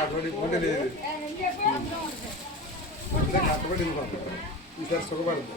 కట్టబడి ఈసారి సుఖపడుతుంది.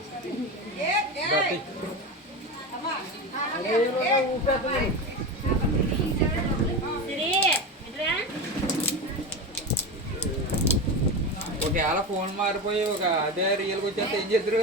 ఒకవేళ ఫోన్ మారిపోయి ఒక అదే రియల్గా వచ్చేస్తే ఏం చేద్దరు?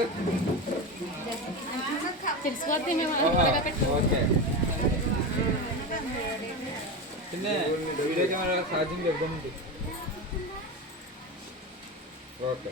ఓకే వీడియో కెమెరా ఛార్జింగ్ ఇబ్బంది. ఓకే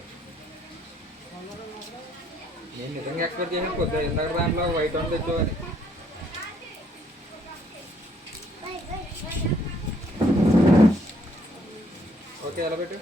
నేను నిజంగా ఎక్స్పెక్ట్ చేసిన కొద్దిగా ఇందాక దాంట్లో వైట్ వన్ తెచ్చుకోవాలి. ఓకే ఎలా పెట్టు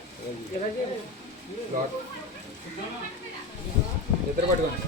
ఇద్దరు పట్టుకోండి.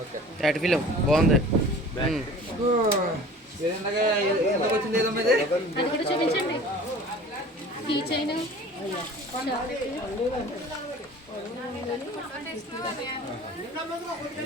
ఓకే థర్టీ ఫీల్ బాగుంది. ఎందుకు వచ్చింది ఏదో మీద చూపించండి.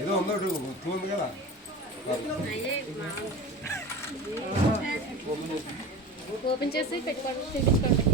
ఏదో ఉందో ఉంది కదా. ఓపెన్ చేసి పెట్టుకోండి, చూపించుకోండి.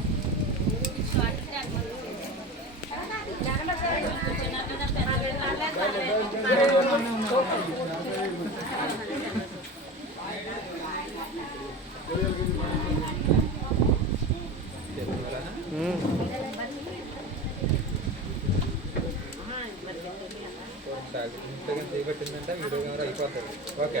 పెట్టిందంటే వీడియో కెమెరా అయిపోతుంది. ఓకే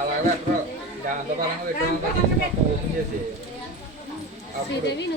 అలాగే పెట్టరు దాంతో పరంగా పెట్టాము మొత్తం ఓపెన్ చేసి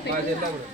మా చేసినప్పుడు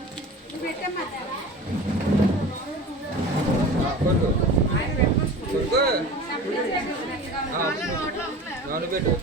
నన్ను పెట్టు.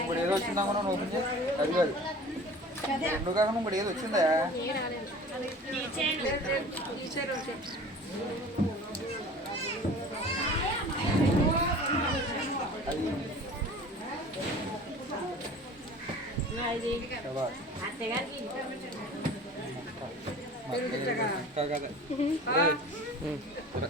ఇప్పుడు ఏదో వచ్చిందా మనం ఓపెన్ చేసి అది కాదు రెండు కాకుండా ఇప్పుడు ఏదో వచ్చిందా?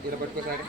ఇలా పట్టుకోసారి